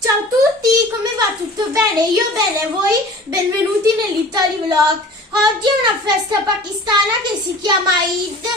Ciao a tutti, come va? Tutto bene? Io bene, voi? Benvenuti nell'Italy Vlog. Oggi è una festa pakistana che si chiama Eid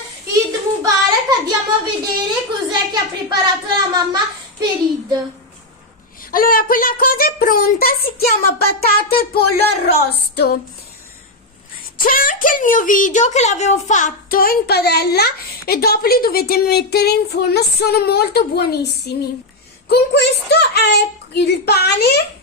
Mubarak. Andiamo a vedere cos'è che ha preparato la mamma per Eid. Allora, quella cosa è pronta, si chiama patate e pollo arrosto. C'è anche il mio video che l'avevo fatto in padella e dopo li dovete mettere in forno, sono molto buonissimi. Con questo è il pane,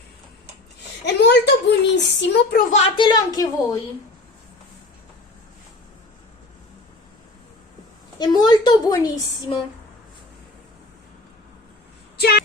è molto buonissimo, provatelo anche voi. È molto buonissimo. Cioè,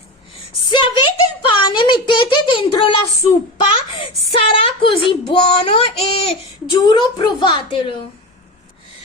se avete il pane mettete dentro la suppa, sarà così buono e giuro provatelo.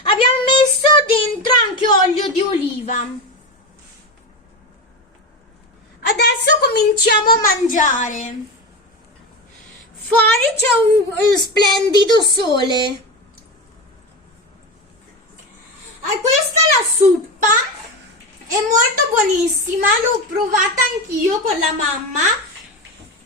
Abbiamo messo dentro anche olio di oliva. Adesso cominciamo a mangiare. Fuori c'è un splendido sole. Questa è la suppa, è molto buonissima, l'ho provata anch'io con la mamma.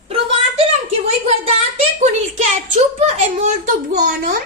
Provatela anche voi, guardate, con il ketchup è molto buono.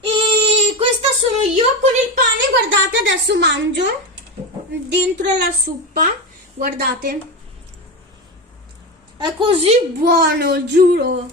E questa sono io con il pane, guardate, adesso mangio dentro la suppa. Guardate, è così buono, giuro.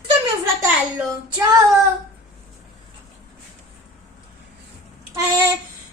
Questo è mio fratello. Ciao.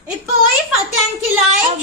E poi fate anche like,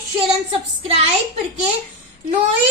share and subscribe, perché noi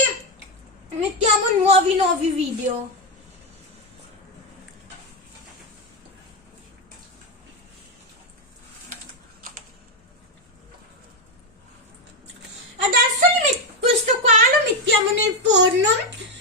mettiamo nuovi video. Adesso questo qua lo mettiamo nel forno,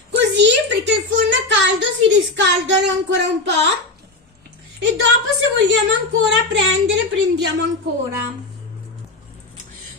così, perché il forno è caldo, si riscaldano ancora un po'. E dopo, se vogliamo ancora prendiamo ancora.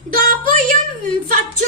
Dopo io faccio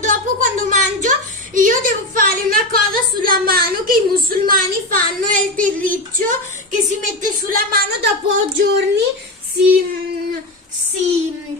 dopo quando mangio, io devo fare una cosa sulla mano che i musulmani fanno, è il terriccio che si mette sulla mano, dopo giorni si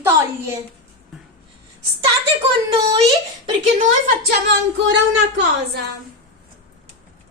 toglie. State con noi perché noi facciamo ancora una cosa.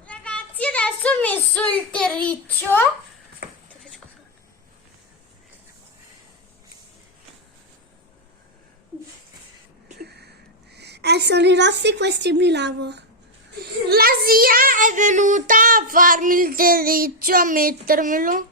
Ragazzi, adesso ho messo il terriccio. Sono i rossi, questi mi lavo. La zia è venuta a farmi il terriccio, a mettermelo.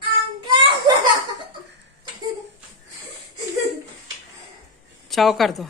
Ciao Carto.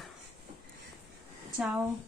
Ciao.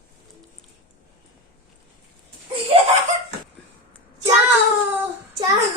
Ciao. Ciao.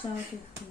Ciao a tutti.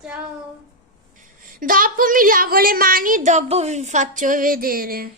Ciao. Dopo mi lavo le mani e dopo vi faccio vedere.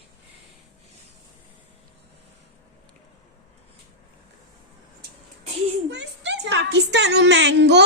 Questo è pakistano mango,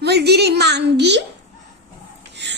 vuol dire i manghi.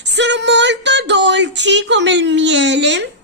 Sono molto dolci come il miele.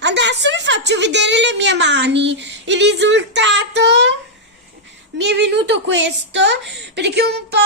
Adesso vi faccio vedere le mie mani. Il risultato mi è venuto questo, perché un po'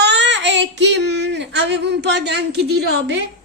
è che avevo un po' anche di robe.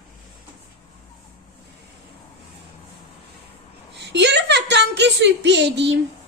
Io l'ho fatto anche sui piedi.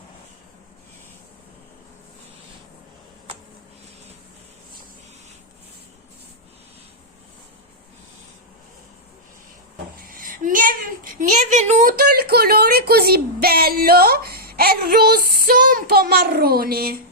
Mi è venuto il colore così bello, è rosso un po' marrone.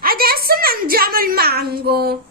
Adesso mangiamo il mango.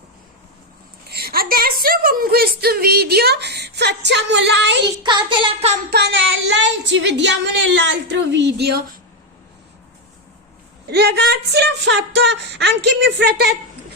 Adesso con questo video facciamo like, cliccate la campanella e ci vediamo nell'altro video. Ragazzi, l'ha fatto anche mio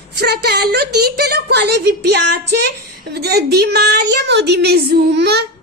fratello, ditelo quale vi piace, di Mariam o di Mesum.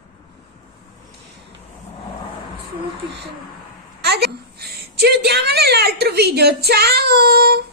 Ci vediamo nell'altro video, ciao!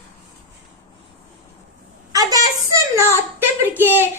Adesso è notte perché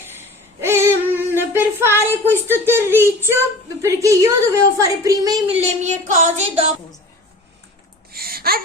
per fare questo terriccio, perché io dovevo fare prima le mie cose e dopo.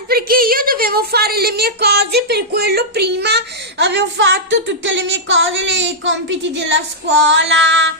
Perché io dovevo fare le mie cose, per quello prima avevo fatto tutte le mie cose, i compiti della scuola,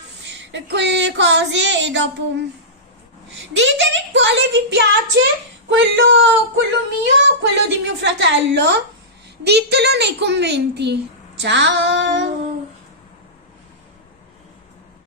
quelle cose, e dopo. Ditemi quale vi piace, quello mio o quello di mio fratello. Ditelo nei commenti. Ciao.